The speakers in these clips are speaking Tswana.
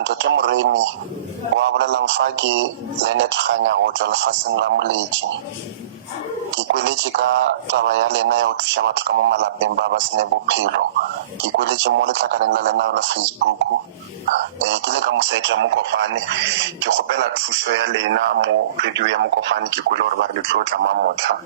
ntate Moremi wa bolela mfaki Leonard Khanya go tswa lefaseng la Moleji. Ke kweletse ka taba ya lena ya go thuša batho ka mo malapeng ba sene bophelo. Ke kweletse mo letlakaleng la lena la Facebook. Ke le ka mosaetša Mokopane ke gopela thušo ya lena mo radio ya Mokopane. Ke kwele gore ba re le tlo tla mamotla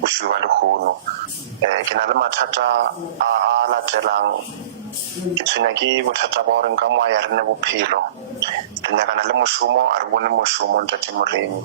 bošwi ba lekgono. Ke na le mathata a latelang. Ke tshwenya ke bothata ba gore nka moa ya rene bophelo. Re nyakana le mošomo a re bone mošomo ntate Moremi.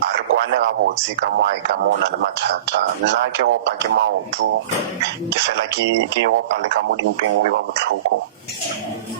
A re kwane gabotse ka moa ka mona le mathata. Nna ke gopa ke maoto ke fela ke gopa le ka mo dimpeng o ba botlhoko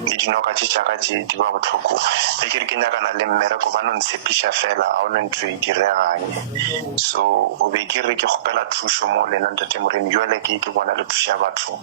le dinoka tšaka di ba botlhoko. Ke re ke nyakana le mmereko ba no ntshepiša fela a o ne ntho e direganye. So o be ke re ke gopela thušo mo lena ntate Moremi. Jwale ke bona le thuša batho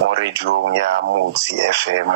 mo radiong ya Motse FM.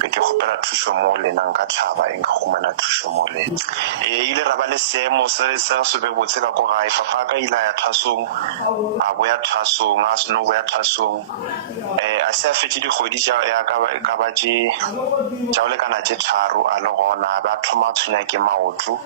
Ke gopela thušo mo lena nka thaba nka gomana thušo mo lena. Ile ra ba le seemo se se be botse ka go gae. Papa ka ile ya thasong a boya thasong a seno boya thasong. A se a fetse dikgwedi ya ka ba tša le kana tše tharo a le gona ba thoma tshwenya ke maoto.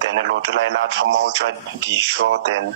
Then loto la ile a thoma go tšwa dišo. Then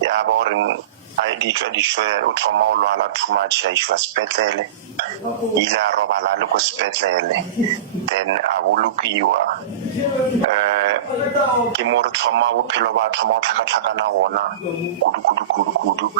ya ba gore a di tšwa dišo o thoma o lwala too much a išwa sepetlele. Ile a robala le ko sepetlele. Then a bolokiwa. Ke mo re thoma bophelo ba thoma go tlhakatlhakana gona kudu.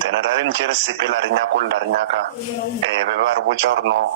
Then ra re ntse re sepela re nyakolla re nyaka be ba re botša gore no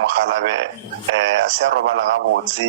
mogalabe a se a robala gabotse.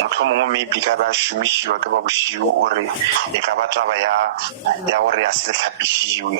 Motho mongwe maybe ka ba šomišiwa ke ba bošio o re e ka ba taba ya gore a se le tlhapišiwe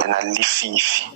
le na le lefifi.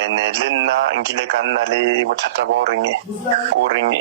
Ene le nna nkile ka nna le bothata ba goreng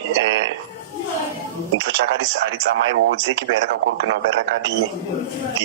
ntho tšaka a di tsamaye botse. Ke bereka kore ke no bereka di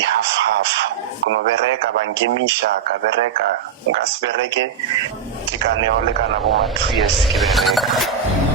half ke no bereka ba nkemiša ka bereka nka se bereke tekaneo le kana bo ma 2 years ke bereka.